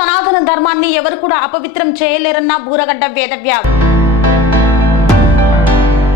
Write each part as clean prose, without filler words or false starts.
సనాతన ధర్మాన్ని ఎవరు కూడా అపవిత్రం చేయలేరన్న బూరగడ్డ వేదవ్యాస్.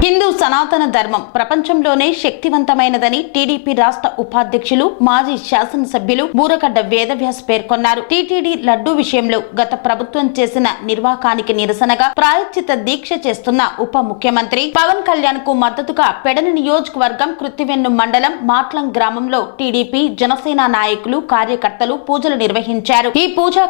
హిందూ సనాతన ధర్మం ప్రపంచంలోనే శక్తివంతమైనదని టీడీపీ రాష్ట్ర ఉపాధ్యక్షులు మాజీ శాసనసభ్యులు బూరగడ్డ వేదవ్యాస్ పేర్కొన్నారు. టీటీడీ లడ్డూ విషయంలో గత ప్రభుత్వం చేసిన నిర్వాకానికి నిరసనగా ప్రాయశ్చిత దీక్ష చేస్తున్న ఉప ముఖ్యమంత్రి పవన్ కళ్యాణ్ కు మద్దతుగా పెడన నియోజకవర్గం కృత్తివెన్ను మండలం మాట్లం గ్రామంలో టీడీపీ జనసేన నాయకులు కార్యకర్తలు పూజలు నిర్వహించారు. ఈ పూజా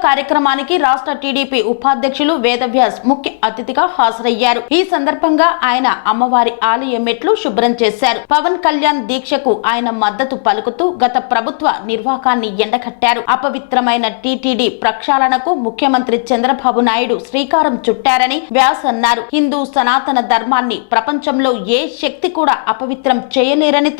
కార్యక్రమానికి రాష్ట్ర టీడీపీ ఉపాధ్యక్షులు వేదవ్యాస్ ముఖ్య అతిథిగా హాజరయ్యారు. ఈ సందర్భంగా ఆయన అమ్మవారి ఆలయ మెట్లు శుభ్రం చేశారు. పవన్ కళ్యాణ్ దీక్షకు ఆయన మద్దతు పలుకుతూ గత ప్రభుత్వ నిర్వాకాన్ని ఎండగట్టారు. అపవిత్రమైన టీటీడీ ప్రక్షాళనకు ముఖ్యమంత్రి చంద్రబాబు నాయుడు శ్రీకారం చుట్టారని వ్యాస్ అన్నారు. హిందూ సనాతన ధర్మాన్ని ప్రపంచంలో ఏ శక్తి కూడా అపవిత్రం చేయలేరని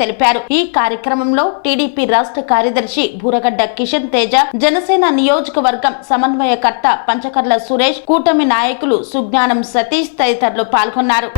తెలిపారు. ఈ కార్యక్రమంలో టీడీపీ రాష్ట్ర కార్యదర్శి బూరగడ్డ కిషన్ తేజ, జనసేన నియోజకవర్గం సమన్వయకర్త పంచకర్ల సురేష్, కూటమి నాయకులు సుజ్ఞానం సతీష్ తదితరులు పాల్గొన్నారు.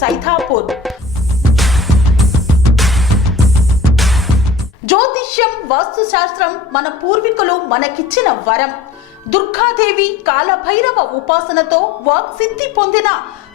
సైథాపూర్. జ్యోతిష్యం, వాస్తుశాస్త్రం మన పూర్వీకులు మనకిచ్చిన వరం. దుర్గాదేవి, కాలభైరవ ఉపాసనతో వాక్సిద్ధి పొందిన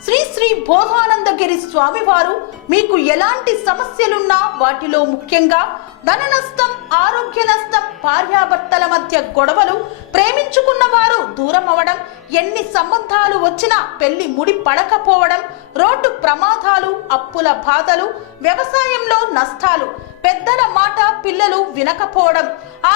శ్రీ శ్రీ బోధానందగిరి స్వామివారు మీకు ఎలాంటి సమస్యలున్నా, వాటిలో ముఖ్యంగా ధన నష్టం, ఆరోగ్య నష్టం, భార్యాభర్తల మధ్య గొడవలు, ప్రేమించుకున్న వారు దూరం అవడం, ఎన్ని సంబంధాలు వచ్చినా పెళ్లి ముడి పడకపోవడం, రోడ్డు ప్రమాదాలు, అప్పుల బాధలు, వ్యవసాయంలో నష్టాలు, పెద్దల మాట పిల్లలు వినకపోవడం,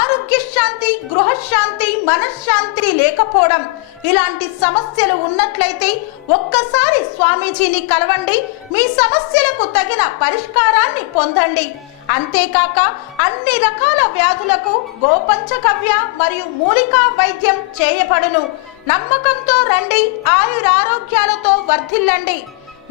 ఆరోగ్య శాంతి, గృహశాంతి, మనశ్శాంతి లేకపోవడం, ఇలాంటి సమస్యలు ఉన్నట్లయితే ఒక్కసారి స్వామీజీని కలవండి. మీ సమస్యలకు తగిన పరిష్కారాన్ని పొందండి. అంతేకాక అన్ని రకాల వ్యాధులకు గోపంచకవ్య మరియు మూలికా వైద్యం చేయబడును. నమ్మకంతో రండి, ఆయురారోగ్యాలతో వర్ధిల్లండి.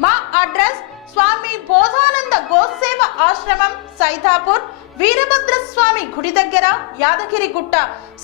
మా అడ్రస్ స్వామి బోధానంద గోసేవ ఆశ్రమం, సైథాపూర్, వీరభద్రస్వామి గుడి దగ్గర, యాదగిరిగుట్ట.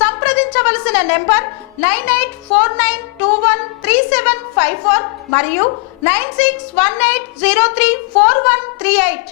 సంప్రదించవలసిన నెంబర్ 9849213754 మరియు 9618034138.